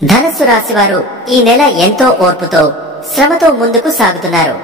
ధనస్సు రాశి వారు ఈ నెల ఎంతో ఓర్పుతో శ్రమతో ముందుకు సాగుతున్నారు.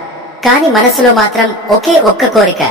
కాని మనసులో మాత్రం ఒకే ఒక్క కోరిక,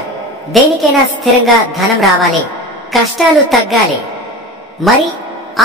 దేనికైనా స్థిరంగా ధనం రావాలి, కష్టాలు తగ్గాలి. మరి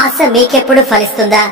ఆశ మీకెప్పుడు ఫలిస్తుందా?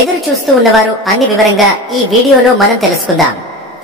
ఎదురు చూస్తూ ఉన్నవారు అన్ని వివరంగా ఈ వీడియోలో మనం తెలుసుకుందాం.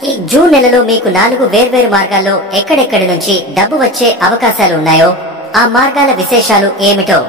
ఈ జూన్ నెలలో మీకు 4 వేర్వేరు మార్గాల్లో ఎక్కడెక్కడి నుంచి డబ్బు వచ్చే అవకాశాలు ఉన్నాయో, ఆ మార్గాల విశేషాలు ఏమిటో,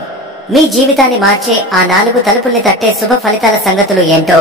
మీ జీవితాన్ని మార్చే ఆ 4 తలుపుల్ని తట్టే శుభ ఫలితాల సంగతులు ఏంటో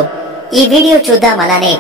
ఈ వీడియో చూద్దాం. అలానే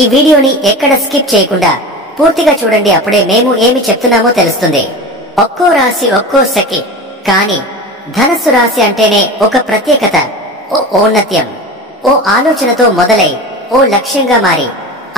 ఈ వీడియోని ఎక్కడ స్కిప్ చేయకుండా పూర్తిగా చూడండి, అప్పుడే మేము ఏమి చెప్తున్నామో తెలుస్తుంది. ఒక్కో రాశి ఒక్కో శక్తి, కానీ ధనస్సు రాశి అంటేనే ఒక ప్రత్యేకత, ఓ ఔన్నత్యం, ఓ ఆలోచనతో మొదలై ఓ లక్ష్యంగా మారి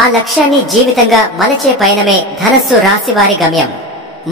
ఆ లక్ష్యాన్ని జీవితంగా మలచే పయనమే ధనస్సు రాశి వారి గమ్యం.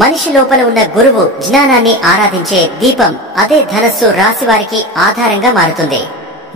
మనిషి లోపల ఉన్న గురువు జ్ఞానాన్ని ఆరాధించే దీపం అదే ధనస్సు రాశి వారికి ఆధారంగా మారుతుంది.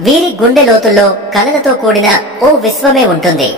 వీరి గుండె లోతుల్లో కలలతో కూడిన ఓ విశ్వమే ఉంటుంది.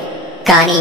కాని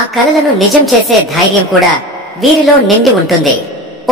ఆ కలలను నిజం చేసే ధైర్యం కూడా వీరిలో నిండి ఉంటుంది.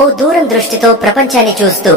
ఓ దూరం దృష్టితో ప్రపంచాన్ని చూస్తూ,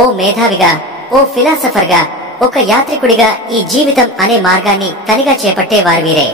ఓ మేధావిగా, ఓ ఫిలాసఫర్ గా, ఒక యాత్రికుడిగా ఈ జీవితం అనే మార్గాన్ని తనిగా చేపట్టేవారు వీరే.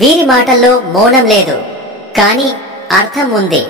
వీరి మాటల్లో మౌనం లేదు, కాని అర్థం ఉంది.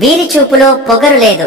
వీరి చూపులో పొగరు లేదు,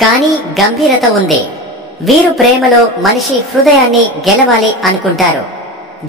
కాని గంభీరత ఉంది. వీరు ప్రేమలో మనిషి హృదయాన్ని గెలవాలి అనుకుంటారు,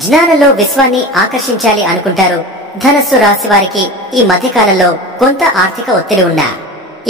జ్ఞానంలో విశ్వాన్ని ఆకర్షించాలి అనుకుంటారు. ధనస్సు రాశి వారికి ఈ మధ్యకాలంలో కొంత ఆర్థిక ఒత్తిడి ఉన్నా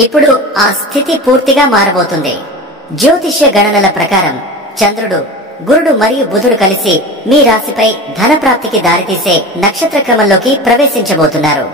ఇప్పుడు ఆ స్థితి పూర్తిగా మారబోతుంది. జ్యోతిష్య గణనల ప్రకారం చంద్రుడు, గురుడు మరియు బుధుడు కలిసి మీ రాశిపై ధన ప్రాప్తికి దారితీసే నక్షత్ర క్రమంలోకి ప్రవేశించబోతున్నారు.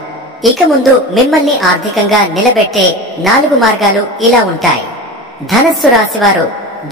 ఇక ముందు మిమ్మల్ని ఆర్థికంగా నిలబెట్టే 4 మార్గాలు ఇలా ఉంటాయి. ధనస్సు రాశివారు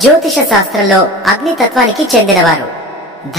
జ్యోతిష శాస్త్రంలో అగ్నితత్వానికి చెందినవారు.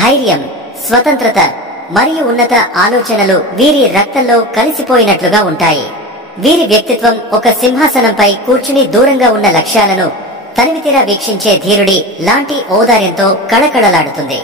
ధైర్యం, స్వతంత్రత మరియు ఉన్నత ఆలోచనలు వీరి రక్తంలో కలిసిపోయినట్లుగా ఉంటాయి. వీరి వ్యక్తిత్వం ఒక సింహాసనంపై కూర్చుని దూరంగా ఉన్న లక్ష్యాలను తనివితీరా వీక్షించే ధీరుడి లాంటి ఔదార్యంతో కళకళలాడుతుంది.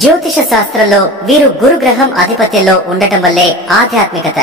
జ్యోతిష శాస్త్రంలో వీరు గురుగ్రహం ఆధిపత్యంలో ఉండటం వల్లే ఆధ్యాత్మికత,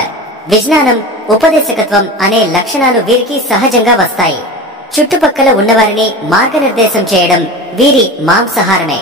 విజ్ఞానం, ఉపదేశకత్వం అనే లక్షణాలు వీరికి సహజంగా వస్తాయి. చుట్టుపక్కల ఉన్నవారిని మార్గనిర్దేశం చేయడం వీరి మాంసాహారమే.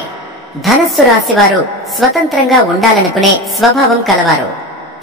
ధనస్సు రాశివారు స్వతంత్రంగా ఉండాలనుకునే స్వభావం కలవారు.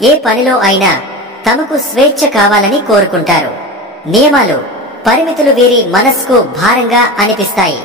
ఏ పనిలో అయినా తమకు స్వేచ్ఛ కావాలని కోరుకుంటారు. నియమాలు, పరిమితులు వీరి మనస్సుకు భారంగా అనిపిస్తాయి.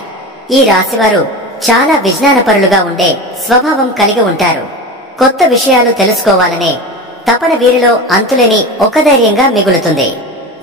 ఈ రాశివారు చాలా విజ్ఞానపరులుగా ఉండే స్వభావం కలిగి ఉంటారు. కొత్త విషయాలు తెలుసుకోవాలనే తపన వీరిలో అంతులేని ఒక ధైర్యంగా మిగులుతుంది.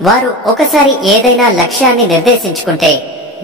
వారు ఒకసారి ఏదైనా లక్ష్యాన్ని నిర్దేశించుకుంటే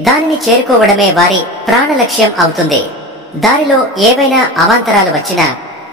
దానిని చేరుకోవడమే వారి ప్రాణ లక్ష్యం అవుతుంది. దారిలో ఏవైనా అవాంతరాలు వచ్చినా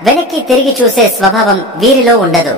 వెనక్కి తిరిగి చూసే స్వభావం వీరిలో ఉండదు.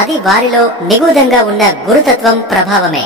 అది వారిలో నిగూఢంగా ఉన్న గురుతత్వం ప్రభావమే.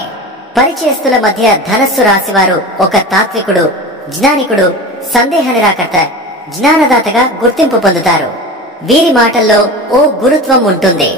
పరిచయస్తుల మధ్య ధనస్సు రాశివారు ఒక తాత్వికుడు, జ్ఞానికుడు, సందేహ నిరాకర్త, జ్ఞానదాతగా గుర్తింపు పొందుతారు. వీరి మాటల్లో ఓ గురుత్వం ఉంటుంది.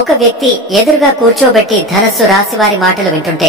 ఒక వ్యక్తి ఎదురుగా కూర్చోబెట్టి ధనస్సు రాశివారి మాటలు వింటుంటే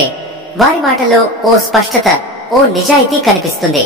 వారి మాటల్లో ఓ స్పష్టత, ఓ నిజాయితీ కనిపిస్తుంది.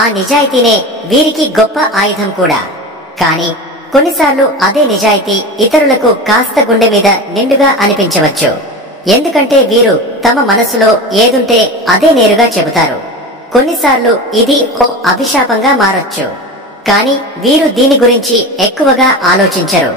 ఆ నిజాయితీనే వీరికి గొప్ప ఆయుధం కూడా. కాని కొన్నిసార్లు అదే నిజాయితీ ఇతరులకు కాస్త గుండె మీద నిండుగా అనిపించవచ్చు. ఎందుకంటే వీరు తమ మనసులో ఏదుంటే అదే నేరుగా చెబుతారు. కొన్నిసార్లు ఇది ఓ అభిశాపంగా మారొచ్చు, కాని వీరు దీని గురించి ఎక్కువగా ఆలోచించరు.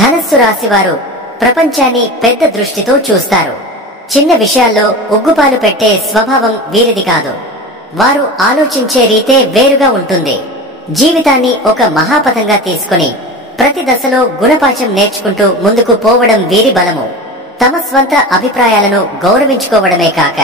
ధనస్సు రాశివారు ప్రపంచాన్ని పెద్ద దృష్టితో చూస్తారు. చిన్న విషయాల్లో ఉగ్గుపాలు పెట్టే స్వభావం వీరిది కాదు. వారు ఆలోచించే రీతే వేరుగా ఉంటుంది. జీవితాన్ని ఒక మహాపథంగా తీసుకుని ప్రతి దశలో గుణపాఠం నేర్చుకుంటూ ముందుకు పోవడం వీరి బలము. తమ స్వంత అభిప్రాయాలను గౌరవించుకోవడమే కాక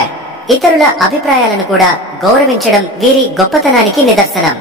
ఇతరుల అభిప్రాయాలను కూడా గౌరవించడం వీరి గొప్పతనానికి నిదర్శనం.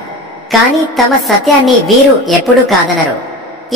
కాని తమ సత్యాన్ని వీరు ఎప్పుడూ కాదనరు.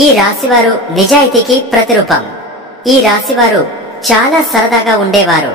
ఈ రాశివారు నిజాయితీకి ప్రతిరూపం. ఈ రాశివారు చాలా సరదాగా ఉండేవారు.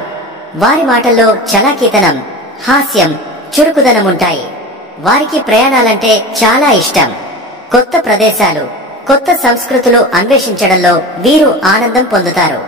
వారి మాటల్లో చలాకీతనం, హాస్యం, చురుకుదనముంటాయి. వారికి ప్రయాణాలంటే చాలా ఇష్టం. కొత్త ప్రదేశాలు, కొత్త సంస్కృతులు అన్వేషించడంలో వీరు ఆనందం పొందుతారు.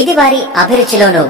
ఇది వారి అభిరుచిలోనూ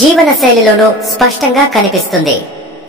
జీవన శైలిలోనూ స్పష్టంగా కనిపిస్తుంది.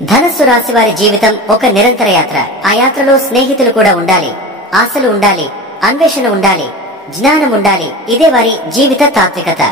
ధనస్సు రాశివారి జీవితం ఒక నిరంతర యాత్ర. ఆ యాత్రలో స్నేహితులు కూడా ఉండాలి, ఆశలు ఉండాలి, అన్వేషణ ఉండాలి, జ్ఞానం ఉండాలి. ఇదే వారి జీవిత తాత్వికత.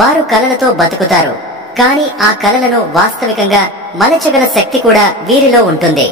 వారు కలలతో బతుకుతారు, కాని ఆ కలలను వాస్తవికంగా మలచగల శక్తి కూడా వీరిలో ఉంటుంది.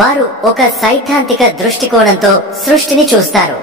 వారు ఒక సైద్ధాంతిక దృష్టికోణంతో సృష్టిని చూస్తారు.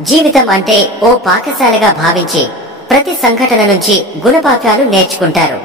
జీవితం అంటే ఓ పాఠశాలగా భావించి ప్రతి సంఘటన నుంచి గుణపాఠాలు నేర్చుకుంటారు.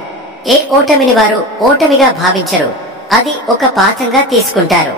ఏ ఓటమిని వారు ఓటమిగా భావించరు, అది ఒక పాఠంగా తీసుకుంటారు.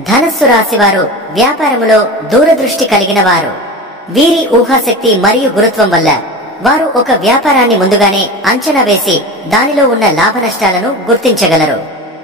ధనస్సు రాశివారు వ్యాపారములో దూరదృష్టి కలిగిన వారు. వీరి ఊహాశక్తి మరియు గురుత్వం వల్ల వారు ఒక వ్యాపారాన్ని ముందుగానే అంచనా వేసి దానిలో ఉన్న లాభ నష్టాలను గుర్తించగలరు.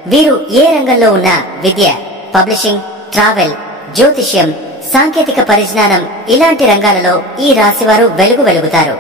వీరు ఏ రంగంలో ఉన్న విద్య, పబ్లిషింగ్, ట్రావెల్, జ్యోతిష్యం, సాంకేతిక పరిజ్ఞానం ఇలాంటి రంగాలలో ఈ రాశివారు వెలుగుతారు.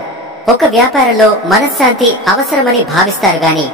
ఒక వ్యాపారంలో మనశ్శాంతి అవసరమని భావిస్తారు గాని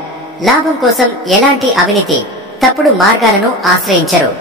లాభం కోసం ఎలాంటి అవినీతి, తప్పుడు మార్గాలను ఆశ్రయించరు.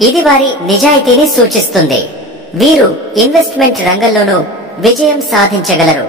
ఇది వారి నిజాయితీని సూచిస్తుంది. వీరు ఇన్వెస్ట్మెంట్ రంగంలోనూ విజయం సాధించగలరు.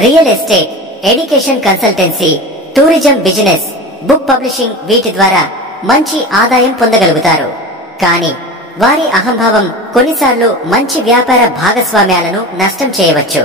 Real estate, education consultancy, tourism business, book publishing వీటి ద్వారా మంచి ఆదాయం పొందగలుగుతారు. కానీ వారి అహంభావం కొన్నిసార్లు మంచి వ్యాపార భాగస్వామ్యాలను నష్టం చేయవచ్చు.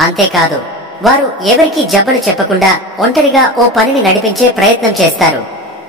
అంతేకాదు వారు ఎవరికీ జబ్బలు చెప్పకుండా ఒంటరిగా ఓ పనిని నడిపించే ప్రయత్నం చేస్తారు.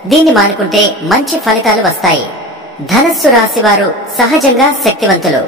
దీన్ని మానుకుంటే మంచి ఫలితాలు వస్తాయి. ధనస్సు రాశివారు సహజంగా శక్తివంతులు.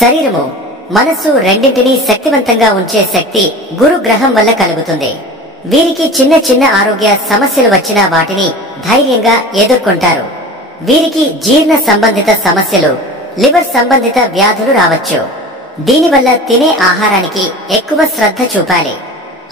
శరీరము, మనస్సు రెండింటినీ శక్తివంతంగా ఉంచే శక్తి గురు గ్రహం వల్ల కలుగుతుంది. వీరికి చిన్న చిన్న ఆరోగ్య సమస్యలు వచ్చినా వాటిని ధైర్యంగా ఎదుర్కొంటారు. వీరికి జీర్ణ సంబంధిత సమస్యలు, లివర్ సంబంధిత వ్యాధులు రావచ్చు. దీనివల్ల తినే ఆహారానికి ఎక్కువ శ్రద్ధ చూపాలి.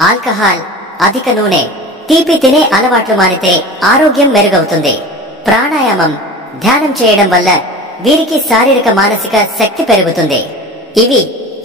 ఆల్కహాల్, అధిక నూనె, తీపి తినే అలవాట్లు మానితే ఆరోగ్యం మెరుగవుతుంది. ప్రాణాయామం, ధ్యానం చేయడం వల్ల వీరికి శారీరక మానసిక శక్తి పెరుగుతుంది. ఇవి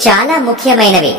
చాలా ముఖ్యమైనవి.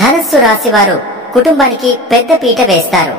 ధనస్సు రాశివారు కుటుంబానికి పెద్ద పీట వేస్తారు.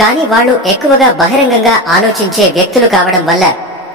కానీ వాళ్ళు ఎక్కువగా బహిరంగంగా ఆలోచించే వ్యక్తులు కావడం వల్ల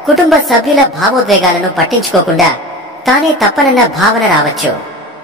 కుటుంబ సభ్యుల భావోద్వేగాలను పట్టించుకోకుండా తానే తప్పనన్న భావన రావచ్చు.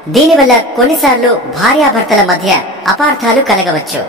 దీనివల్ల కొన్నిసార్లు భార్యాభర్తల మధ్య అపార్థాలు కలగవచ్చు.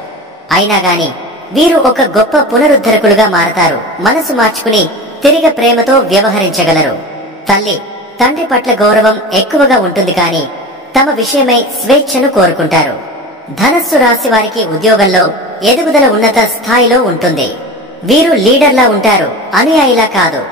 అయినా గాని వీరు ఒక గొప్ప పునరుద్ధరకులుగా మారతారు. మనసు మార్చుకుని తిరిగి ప్రేమతో వ్యవహరించగలరు. తల్లి, తండ్రి పట్ల గౌరవం ఎక్కువగా ఉంటుంది కానీ తమ విషయమై స్వేచ్ఛను కోరుకుంటారు. ధనస్సు రాశి వారికి ఉద్యోగంలో ఎదుగుదల ఉన్నత స్థాయిలో ఉంటుంది. వీరు లీడర్లా ఉంటారు, అనుయాయిలా కాదు.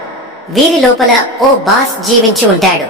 వీరి లోపల ఓ బాస్ జీవించి ఉంటాడు.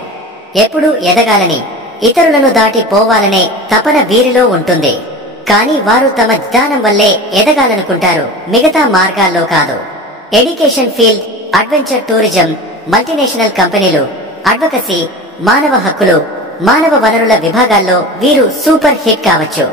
ఎప్పుడూ ఎదగాలని, ఇతరులను దాటి పోవాలనే తపన వీరిలో ఉంటుంది. కానీ వారు తమ జ్ఞానం వల్లే ఎదగాలనుకుంటారు, మిగతా మార్గాల్లో కాదు. Education field, adventure tourism, multinational కంపెనీలు, అడ్వకసీ, మానవ హక్కులు, మానవ వనరుల విభాగాల్లో వీరు సూపర్ హిట్ కావచ్చు.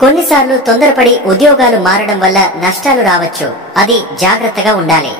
కొన్నిసార్లు తొందరపడి ఉద్యోగాలు మారడం వల్ల నష్టాలు రావచ్చు. అది జాగ్రత్తగా ఉండాలి.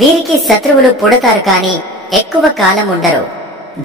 వీరికి శత్రువులు పుడతారు కానీ ఎక్కువ కాలం ఉండరు.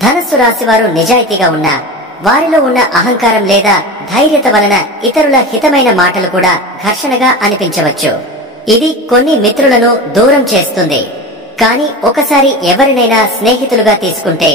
ధనస్సు రాశివారు నిజాయితీగా ఉన్నా వారిలో ఉన్న అహంకారం లేదా ధైర్యత వలన ఇతరుల హితమైన మాటలు కూడా ఘర్షణగా అనిపించవచ్చు. ఇది కొన్ని మిత్రులను దూరం చేస్తుంది. కానీ ఒకసారి ఎవరినైనా స్నేహితులుగా తీసుకుంటే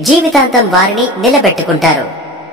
జీవితాంతం వారిని నిలబెట్టుకుంటారు.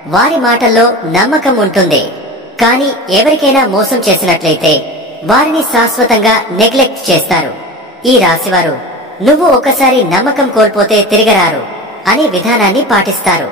వారి మాటల్లో నమ్మకం ఉంటుంది. కానీ ఎవరికైనా మోసం చేసినట్లయితే వారిని శాశ్వతంగా నెగ్లెక్ట్ చేస్తారు. ఈ రాశివారు నువ్వు ఒకసారి నమ్మకం కోల్పోతే తిరిగరారు అనే విధానాన్ని పాటిస్తారు.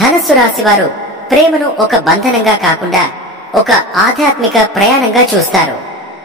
ధనస్సు రాశివారు ప్రేమను ఒక బంధనంగా కాకుండా ఒక ఆధ్యాత్మిక ప్రయాణంగా చూస్తారు.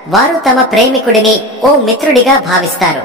వారు తమ ప్రేమికుడిని ఓ మిత్రుడిగా భావిస్తారు.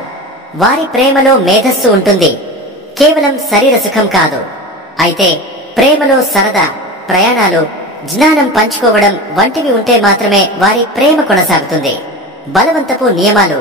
వారి ప్రేమలో మేధస్సు ఉంటుంది, కేవలం శరీర సుఖం కాదు. అయితే ప్రేమలో సరదా, ప్రయాణాలు, జ్ఞానం పంచుకోవడం వంటివి ఉంటే మాత్రమే వారి ప్రేమ కొనసాగుతుంది. బలవంతపు నియమాలు,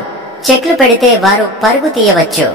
చెక్లు పెడితే వారు పరుగు తీయవచ్చు.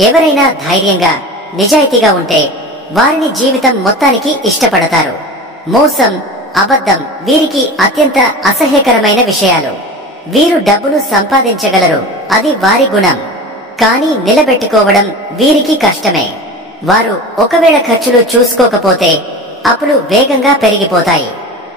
ఎవరైనా ధైర్యంగా, నిజాయితీగా ఉంటే వారిని జీవితం మొత్తానికి ఇష్టపడతారు. మోసం, అబద్ధం వీరికి అత్యంత అసహ్యకరమైన విషయాలు. వీరు డబ్బును సంపాదించగలరు, అది వారి గుణం. కానీ నిలబెట్టుకోవడం వీరికి కష్టమే. వారు ఒకవేళ ఖర్చులు చూసుకోకపోతే అప్పులు వేగంగా పెరిగిపోతాయి.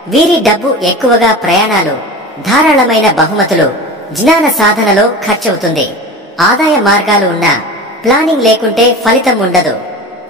వీరి డబ్బు ఎక్కువగా ప్రయాణాలు, ధారాళమైన బహుమతులు, జ్ఞాన సాధనలో ఖర్చవుతుంది. ఆదాయ మార్గాలు ఉన్నా ప్లానింగ్ లేకుంటే ఫలితం ఉండదు.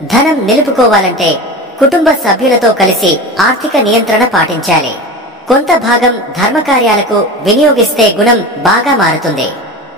ధనం నిలుపుకోవాలంటే కుటుంబ సభ్యులతో కలిసి ఆర్థిక నియంత్రణ పాటించాలి. కొంత భాగం ధర్మకార్యాలకు వినియోగిస్తే గుణం బాగా మారుతుంది.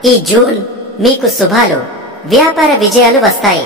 ఈ జూన్ మీకు శుభాలు, వ్యాపార విజయాలు వస్తాయి.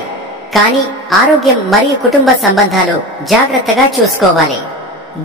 కానీ ఆరోగ్యం మరియు కుటుంబ సంబంధాలు జాగ్రత్తగా చూసుకోవాలి.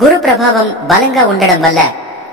గురు ప్రభావం బలంగా ఉండడం వల్ల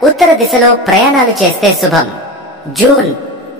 ఉత్తర దిశలో ప్రయాణాలు చేస్తే శుభం. జూన్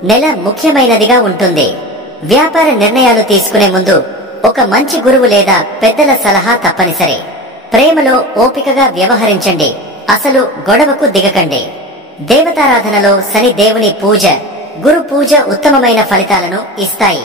నెల ముఖ్యమైనదిగా ఉంటుంది. వ్యాపార నిర్ణయాలు తీసుకునే ముందు ఒక మంచి గురువు లేదా పెద్దల సలహా తప్పనిసరి. ప్రేమలో ఓపికగా వ్యవహరించండి, అసలు గొడవకు దిగకండి. దేవతారాధనలో శని దేవుని పూజ, గురు పూజ ఉత్తమమైన ఫలితాలను ఇస్తాయి.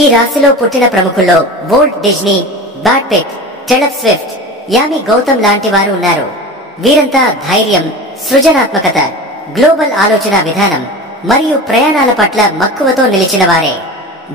ఈ రాశిలో పుట్టిన ప్రముఖుల్లో Walt Disney, Brad Pitt, Taylor Swift, Yami Gautam లాంటి వారు ఉన్నారు. వీరంతా ధైర్యం, సృజనాత్మకత, గ్లోబల్ ఆలోచన విధానం మరియు ప్రయాణాల పట్ల మక్కువతో నిలిచిన వారే.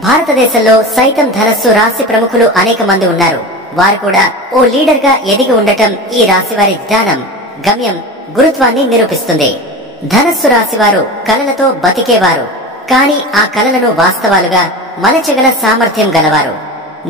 భారతదేశంలో సైతం ధనస్సు రాశి ప్రముఖులు అనేక మంది ఉన్నారు. వారు కూడా ఓ లీడర్ గా ఎదిగి ఉండటం ఈ రాశివారి జ్ఞానం, గమ్యం, గురుత్వాన్ని నిరూపిస్తుంది. ధనస్సు రాశివారు కలలతో బతికేవారు, కానీ ఆ కలలను వాస్తవాలుగా మలచగల సామర్థ్యం గలవారు.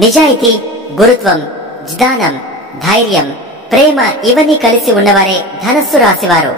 నిజాయితీ, గురుత్వం, జ్ఞానం, ధైర్యం, ప్రేమ ఇవన్నీ కలిసి ఉన్నవారే ధనస్సు రాశివారు.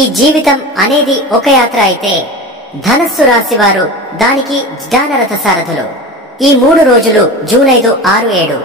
ఈ జీవితం అనేది ఒక యాత్ర అయితే ధనస్సు రాశివారు దానికి జ్ఞానరథ సారథులు. ఈ 3 రోజులు జూన్ 5, 6, 7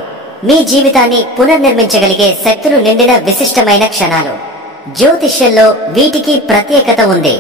మీ జీవితాన్ని పునర్నిర్మించగలిగే శక్తులు నిండిన విశిష్టమైన క్షణాలు. జ్యోతిష్యంలో వీటికి ప్రత్యేకత ఉంది.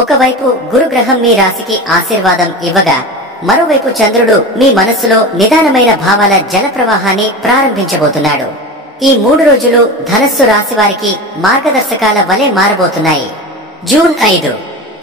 ఒకవైపు గురుగ్రహం మీ రాశికి ఆశీర్వాదం ఇవ్వగా, మరోవైపు చంద్రుడు మీ మనస్సులో నిదానమైన భావాల జల ప్రవాహాన్ని ప్రారంభించబోతున్నాడు. ఈ 3 రోజులు ధనస్సు రాశి వారికి మార్గదర్శకాల వలె మారబోతున్నాయి. జూన్ 5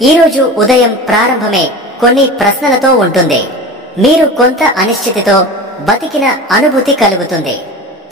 ఈ రోజు ఉదయం ప్రారంభమే కొన్ని ప్రశ్నలతో ఉంటుంది. మీరు కొంత అనిశ్చితితో బతికిన అనుభూతి కలుగుతుంది.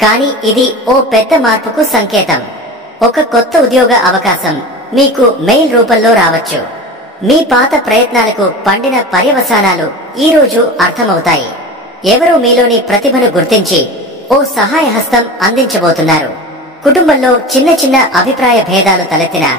కానీ ఇది ఓ పెద్ద మార్పుకు సంకేతం. ఒక కొత్త ఉద్యోగ అవకాశం మీకు మెయిల్ రూపంలో రావచ్చు. మీ పాత ప్రయత్నాలకు పండిన పర్యవసానాలు ఈ రోజు అర్థమవుతాయి. ఎవరో మీలోని ప్రతిభను గుర్తించి ఓ సహాయ హస్తం అందించబోతున్నారు. కుటుంబంలో చిన్న చిన్న అభిప్రాయ భేదాలు తలెత్తినా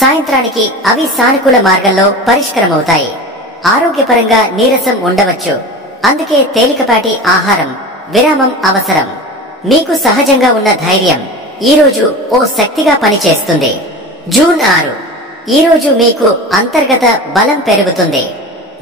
సాయంత్రానికి అవి సానుకూల మార్గంలో పరిష్కారమవుతాయి. ఆరోగ్యపరంగా నీరసం ఉండవచ్చు, అందుకే తేలికపాటి ఆహారం, విరామం అవసరం. మీకు సహజంగా ఉన్న ధైర్యం ఈ రోజు ఓ శక్తిగా పనిచేస్తుంది. జూన్ 6 ఈ రోజు మీకు అంతర్గత బలం పెరుగుతుంది.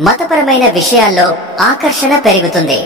మతపరమైన విషయాల్లో ఆకర్షణ పెరుగుతుంది.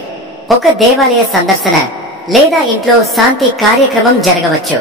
ఒక దేవాలయ సందర్శన లేదా ఇంట్లో శాంతి కార్యక్రమం జరగవచ్చు.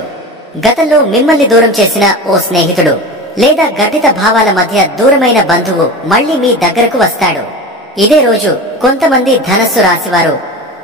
గతంలో మిమ్మల్ని దూరం చేసిన ఓ స్నేహితుడు లేదా గర్భిత భావాల మధ్య దూరమైన బంధువు మళ్లీ మీ దగ్గరకు వస్తాడు. ఇదే రోజు కొంతమంది ధనస్సు రాశివారు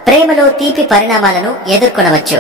ప్రేమలో తీపి పరిణామాలను ఎదుర్కొనవచ్చు.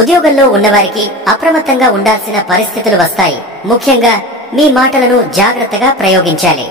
ఉద్యోగంలో ఉన్నవారికి అప్రమత్తంగా ఉండాల్సిన పరిస్థితులు వస్తాయి. ముఖ్యంగా మీ మాటలను జాగ్రత్తగా ప్రయోగించాలి.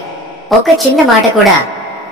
ఒక చిన్న మాట కూడా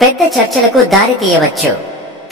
పెద్ద చర్చలకు దారి తీయవచ్చు.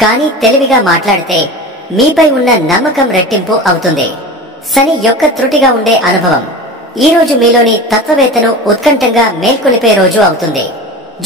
కానీ తెలివిగా మాట్లాడితే మీపై ఉన్న నమ్మకం రెట్టింపు అవుతుంది. శని యొక్క త్రుటిగా ఉండే అనుభవం ఈ రోజు మీలోని తత్వవేత్తను ఉత్కంఠంగా మేల్కొలిపే రోజు అవుతుంది.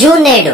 జూన్ 7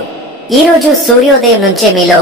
ఈ రోజు సూర్యోదయం నుంచే మీలో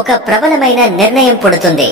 ఒక ప్రబలమైన నిర్ణయం పుడుతుంది.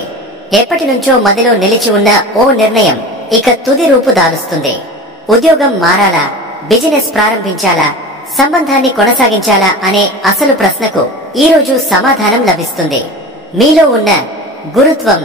ఎప్పటి నుంచో మదిలో నిలిచి ఉన్న ఓ నిర్ణయం ఇక తుది రూపు దాలుస్తుంది. ఉద్యోగం మారాలా, బిజినెస్ ప్రారంభించాలా, సంబంధాన్ని కొనసాగించాలా అనే అసలు ప్రశ్నకు ఈ రోజు సమాధానం లభిస్తుంది. మీలో ఉన్న గురుత్వం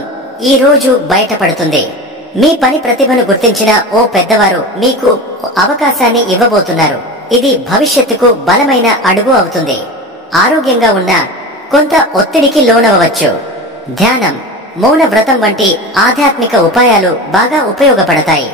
ఈ రోజు బయటపడుతుంది. మీ పని ప్రతిభను గుర్తించిన ఓ పెద్దవారు మీకు అవకాశాన్ని ఇవ్వబోతున్నారు. ఇది భవిష్యత్తుకు బలమైన అడుగు అవుతుంది. ఆరోగ్యంగా ఉన్న కొంత ఒత్తిడికి లోనవ్వచ్చు. ధ్యానం, మౌన వ్రతం వంటి ఆధ్యాత్మిక ఉపాయాలు బాగా ఉపయోగపడతాయి.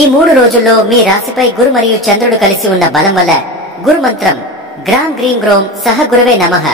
ఈ 3 రోజుల్లో మీ రాశిపై గురు మరియు చంద్రుడు కలిసి ఉన్న బలం వల్ల గురుమంత్రం గ్రాం గ్రీం గ్రోం సహ గురవే నమః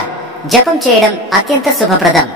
జపం చేయడం అత్యంత శుభప్రదం.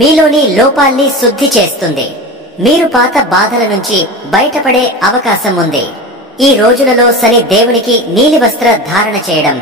మీలోని లోపాల్ని శుద్ధి చేస్తుంది. మీరు పాత బాధల నుంచి బయటపడే అవకాశం ఉంది. ఈ రోజులలో శని దేవునికి నీలి వస్త్ర ధారణ చేయడం,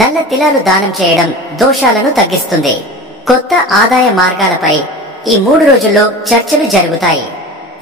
నల్ల తిలాలు దానం చేయడం దోషాలను తగ్గిస్తుంది. కొత్త ఆదాయ మార్గాలపై ఈ 3 రోజుల్లో చర్చలు జరుగుతాయి.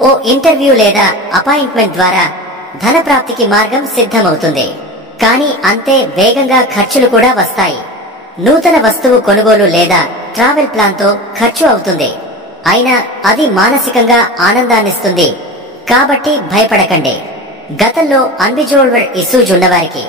ఓ ఇంటర్వ్యూ లేదా అపాయింట్మెంట్ ద్వారా ధన ప్రాప్తికి మార్గం సిద్ధమవుతుంది. కానీ అంతే వేగంగా ఖర్చులు కూడా వస్తాయి. నూతన వస్తువు కొనుగోలు లేదా ట్రావెల్ ప్లాన్ తో ఖర్చు అవుతుంది. అయినా అది మానసికంగా ఆనందాన్నిస్తుంది. కాబట్టి భయపడకండి. గతంలో అన్రిజాల్వ్డ్ ఇష్యూస్ ఉన్నవారికి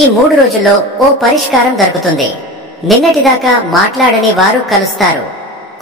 ఈ 3 రోజుల్లో ఓ పరిష్కారం దొరుకుతుంది. నిన్నటిదాకా మాట్లాడని వారు కలుస్తారు.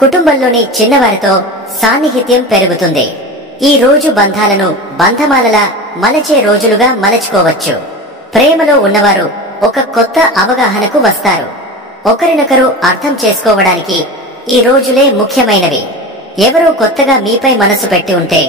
కుటుంబంలోని చిన్నవారితో సాన్నిహిత్యం పెరుగుతుంది. ఈ రోజు బంధాలను బంధమాలలా మలచే రోజులుగా మలచుకోవచ్చు. ప్రేమలో ఉన్నవారు ఒక కొత్త అవగాహనకు వస్తారు. ఒకరినొకరు అర్థం చేసుకోవడానికి ఈ రోజులే ముఖ్యమైనవి. ఎవరో కొత్తగా మీపై మనసు పెట్టి ఉంటే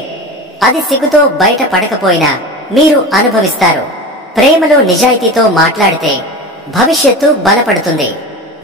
అది సిగ్గుతో బయట పడకపోయినా మీరు అనుభవిస్తారు. ప్రేమలో నిజాయితీతో మాట్లాడితే భవిష్యత్తు బలపడుతుంది.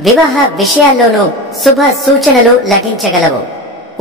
వివాహ విషయాల్లోనూ శుభ సూచనలు లభించగలవు.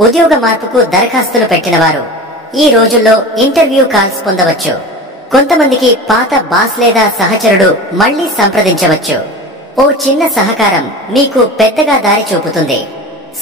ఉద్యోగ మార్పుకు దరఖాస్తులు పెట్టినవారు ఈ రోజుల్లో ఇంటర్వ్యూ కాల్స్ పొందవచ్చు. కొంతమందికి పాత బాస్ లేదా సహచరుడు మళ్లీ సంప్రదించవచ్చు. ఓ చిన్న సహకారం మీకు పెద్దగా దారి చూపుతుంది.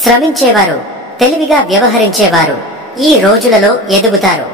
శ్రమించేవారు, తెలివిగా వ్యవహరించేవారు ఈ రోజులలో ఎదుగుతారు.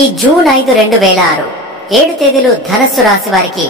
ఈ జూన్ 5, 2006 7 తేదీలు ధనస్సు రాశి వారికి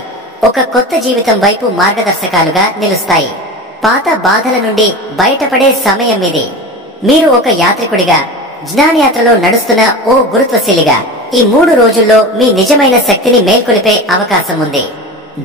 ఒక కొత్త జీవితం వైపు మార్గదర్శకాలుగా నిలుస్తాయి. పాత బాధల నుండి బయటపడే సమయం ఇది. మీరు ఒక యాత్రికుడిగా, జ్ఞానయాత్రలో నడుస్తున్న ఓ గురుత్వశీలిగా ఈ 3 రోజుల్లో మీ నిజమైన శక్తిని మేల్కొలిపే అవకాశం ఉంది.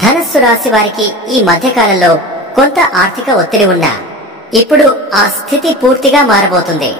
ధనస్సు రాశి వారికి ఈ మధ్యకాలంలో కొంత ఆర్థిక ఒత్తిడి ఉన్నా ఇప్పుడు ఆ స్థితి పూర్తిగా మారబోతుంది.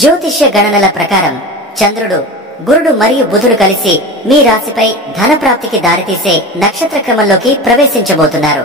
జ్యోతిష్య గణనల ప్రకారం చంద్రుడు, గురుడు మరియు బుధుడు కలిసి మీ రాశిపై ధనప్రాప్తికి దారితీసే నక్షత్ర క్రమంలోకి ప్రవేశించబోతున్నారు.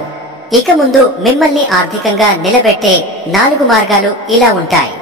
ఇక ముందు మిమ్మల్ని ఆర్థికంగా నిలబెట్టే 4 మార్గాలు ఇలా ఉంటాయి.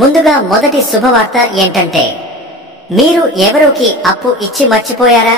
ముందుగా మొదటి శుభవార్త ఏంటంటే, మీరు ఎవరోకి అప్పు ఇచ్చి మర్చిపోయారా?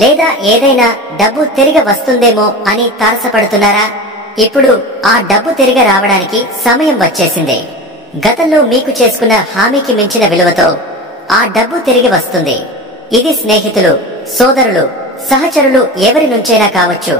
లేదా ఏదైనా డబ్బు తిరిగి వస్తుందేమో అని తారసపడుతున్నారా? ఇప్పుడు ఆ డబ్బు తిరిగి రావడానికి సమయం వచ్చేసింది. గతంలో మీకు చేసుకున్న హామీకి మించిన విలువతో ఆ డబ్బు తిరిగి వస్తుంది. ఇది స్నేహితులు, సోదరులు, సహచరులు ఎవరి నుంచైనా కావచ్చు,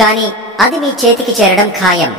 కానీ అది మీ చేతికి చేరడం ఖాయం.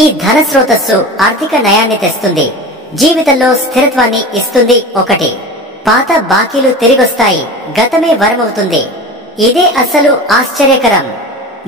ఈ ధన స్రోతస్సు ఆర్థిక నయాన్ని తెస్తుంది, జీవితంలో స్థిరత్వాన్ని ఇస్తుంది. 1 పాత బాకీలు తిరిగొస్తాయి, గతమే వరమవుతుంది. ఇదే అసలు ఆశ్చర్యకరం.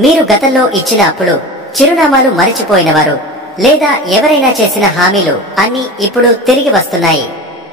మీరు గతంలో ఇచ్చిన అప్పులు, చిరునామాలు మరిచిపోయినవారు లేదా ఎవరైనా చేసిన హామీలు అన్నీ ఇప్పుడు తిరిగి వస్తున్నాయి.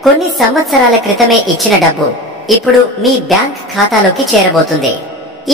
కొన్ని సంవత్సరాల క్రితమే ఇచ్చిన డబ్బు ఇప్పుడు మీ బ్యాంక్ ఖాతాలోకి చేరబోతుంది.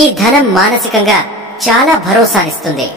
ఈ ధనం మానసికంగా చాలా భరోసానిస్తుంది.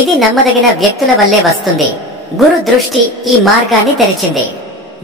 ఇది నమ్మదగిన వ్యక్తుల వల్లే వస్తుంది. గురు దృష్టి ఈ మార్గాన్ని తెరిచింది.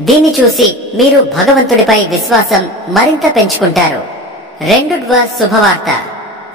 దీన్ని చూసి మీరు భగవంతుడిపై విశ్వాసం మరింత పెంచుకుంటారు. 2వ శుభవార్త,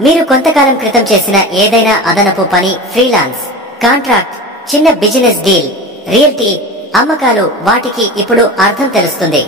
మీరు కొంతకాలం క్రితం చేసిన ఏదైనా అదనపు పని, ఫ్రీలాన్స్, కాంట్రాక్ట్, చిన్న బిజినెస్ డీల్, రియల్టీ, అమ్మకాలు, వాటికి ఇప్పుడు అర్థం తెలుస్తుంది.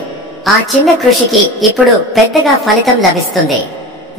ఆ చిన్న కృషికి ఇప్పుడు పెద్దగా ఫలితం లభిస్తుంది.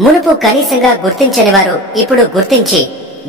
మునుపు కనీసంగా గుర్తించని వారు ఇప్పుడు గుర్తించి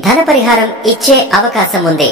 ధన పరిహారం ఇచ్చే అవకాశం ఉంది.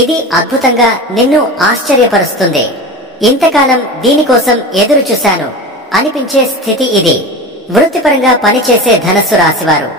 ఇది అద్భుతంగా నిన్ను ఆశ్చర్యపరుస్తుంది. ఇంతకాలం దీనికోసం ఎదురు చూశాను అనిపించే స్థితి ఇది. వృత్తిపరంగా పనిచేసే ధనస్సు రాశివారు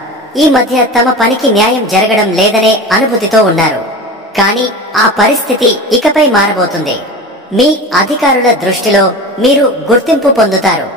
ఈ మధ్య తమ పనికి న్యాయం జరగడం లేదనే అనుభూతితో ఉన్నారు. కానీ ఆ పరిస్థితి ఇకపై మారబోతుంది. మీ అధికారుల దృష్టిలో మీరు గుర్తింపు పొందుతారు.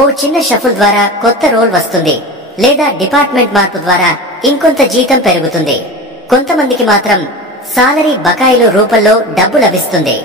ఓ చిన్న షఫుల్ ద్వారా కొత్త రోల్ వస్తుంది, లేదా డిపార్ట్మెంట్ మార్పు ద్వారా ఇంకొంత జీతం పెరుగుతుంది. కొంతమందికి మాత్రం సాలరీ బకాయిలు రూపంలో డబ్బు లభిస్తుంది.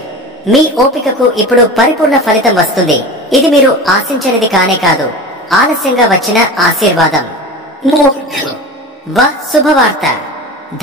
మీ ఓపికకు ఇప్పుడు పరిపూర్ణ ఫలితం వస్తుంది. ఇది మీరు ఆశించనిది కానే కాదు, ఆలస్యంగా వచ్చిన ఆశీర్వాదం. శుభవార్త,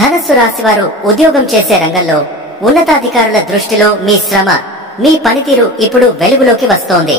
ధనస్సు రాశివారు ఉద్యోగం చేసే రంగంలో ఉన్నతాధికారుల దృష్టిలో మీ శ్రమ, మీ పనితీరు ఇప్పుడు వెలుగులోకి వస్తోంది.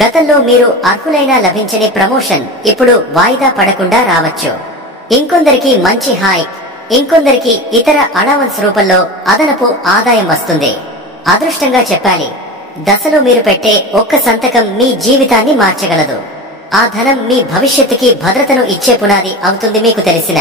గతంలో మీరు అర్హులైనా లభించని ప్రమోషన్ ఇప్పుడు వాయిదా పడకుండా రావచ్చు. ఇంకొందరికి మంచి హైక్, ఇంకొందరికి ఇతర అలవెన్స్ రూపంలో అదనపు ఆదాయం వస్తుంది. అదృష్టంగా చెప్పాలి, దశలో మీరు పెట్టే ఒక్క సంతకం మీ జీవితాన్ని మార్చగలదు. ఆ ధనం మీ భవిష్యత్తుకి భద్రతను ఇచ్చే పునాది అవుతుంది. మీకు తెలిసిన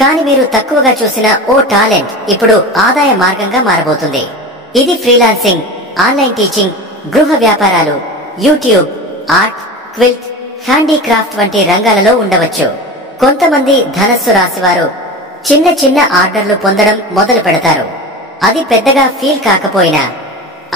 కానీ మీరు తక్కువగా చూసిన ఓ టాలెంట్ ఇప్పుడు ఆదాయ మార్గంగా మారబోతుంది. ఇది ఫ్రీలాన్సింగ్, ఆన్లైన్ టీచింగ్, గృహ వ్యాపారాలు, యూట్యూబ్, ఆర్ట్, క్విల్ట్, హ్యాండీక్రాఫ్ట్ వంటి రంగాలలో ఉండవచ్చు. కొంతమంది ధనస్సు రాశివారు చిన్న చిన్న ఆర్డర్లు పొందడం మొదలు పెడతారు. అది పెద్దగా ఫీల్ కాకపోయినా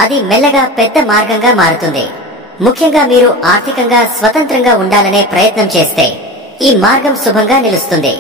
అది మెల్లగా పెద్ద మార్గంగా మారుతుంది. ముఖ్యంగా మీరు ఆర్థికంగా స్వతంత్రంగా ఉండాలనే ప్రయత్నం చేస్తే ఈ మార్గం శుభంగా నిలుస్తుంది.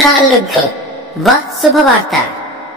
4వ శుభవార్త,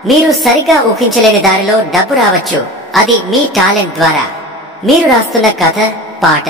మీరు సరిగా ఊహించలేని దారిలో డబ్బు రావచ్చు. అది మీ టాలెంట్ ద్వారా. మీరు రాస్తున్న కథ, పాట,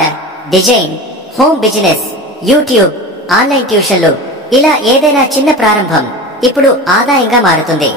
design, home business, YouTube, online ట్యూషన్లు, ఇలా ఏదైనా చిన్న ప్రారంభం ఇప్పుడు ఆదాయంగా మారుతుంది.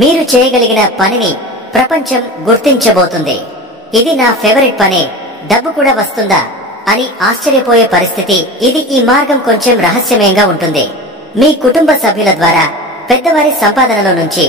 మీరు చేయగలిగిన పనిని ప్రపంచం గుర్తించబోతుంది. ఇది నా ఫేవరెట్ పనే, డబ్బు కూడా వస్తుందా అని ఆశ్చర్యపోయే పరిస్థితి ఇది. ఈ మార్గం కొంచెం రహస్యమయంగా ఉంటుంది. మీ కుటుంబ సభ్యుల ద్వారా, పెద్దవారి సంపాదనలో నుంచి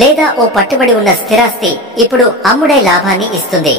లేదా ఓ పట్టుబడి ఉన్న స్థిరాస్తి ఇప్పుడు అమ్ముడై లాభాన్ని ఇస్తుంది.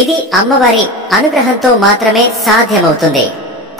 ఇది అమ్మవారి అనుగ్రహంతో మాత్రమే సాధ్యమవుతుంది.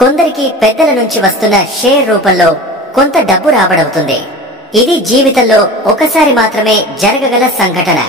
కొందరికి పెద్దల నుంచి వస్తున్న షేర్ రూపంలో కొంత డబ్బు రాబడవుతుంది. ఇది జీవితంలో ఒకసారి మాత్రమే జరగగల సంఘటన.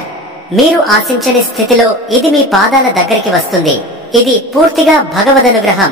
మీరు ఆశించని స్థితిలో ఇది మీ పాదాల దగ్గరికి వస్తుంది. ఇది పూర్తిగా భగవదనుగ్రహం.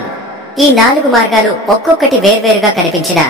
ఈ 4 మార్గాలు ఒక్కొక్కటి వేర్వేరుగా కనిపించినా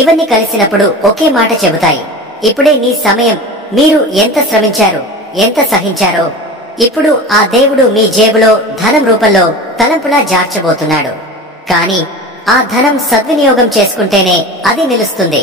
ఇవన్నీ కలిసినప్పుడు ఒకే మాట చెబుతాయి. ఇప్పుడే నీ సమయం. మీరు ఎంత శ్రమించారు, ఎంత సహించారో ఇప్పుడు ఆ దేవుడు మీ జేబులో ధనం రూపంలో తలంపులా జార్చబోతున్నాడు. కాని ఆ ధనం సద్వినియోగం చేసుకుంటేనే అది నిలుస్తుంది.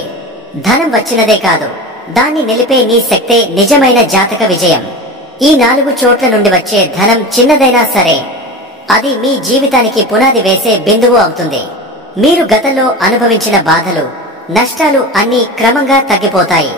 ధనం వచ్చినదే కాదు, దాన్ని నిలిపే నీ శక్తే నిజమైన జాతక విజయం. ఈ 4 చోట్ల నుండి వచ్చే ధనం చిన్నదైనా సరే అది మీ జీవితానికి పునాది వేసే బిందువు అవుతుంది. మీరు గతంలో అనుభవించిన బాధలు, నష్టాలు అన్నీ క్రమంగా తగ్గిపోతాయి.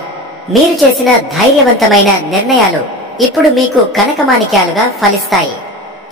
మీరు చేసిన ధైర్యవంతమైన నిర్ణయాలు ఇప్పుడు మీకు కనకమాణిక్యాలుగా ఫలిస్తాయి.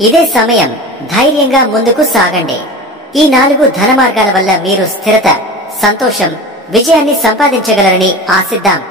ఇదే సమయం. ధైర్యంగా ముందుకు సాగండి. ఈ 4 ధన మార్గాల వల్ల మీరు స్థిరత, సంతోషం, విజయాన్ని సంపాదించగలరని ఆశిద్దాం.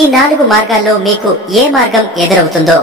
ఈ 4 మార్గాల్లో మీకు ఏ మార్గం ఎదురవుతుందో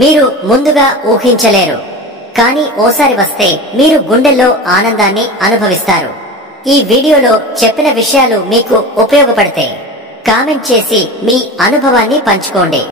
మీరు ముందుగా ఊహించలేరు. కానీ ఓసారి వస్తే మీరు గుండెల్లో ఆనందాన్ని అనుభవిస్తారు. ఈ వీడియోలో చెప్పిన విషయాలు మీకు ఉపయోగపడితే కామెంట్ చేసి మీ అనుభవాన్ని పంచుకోండి.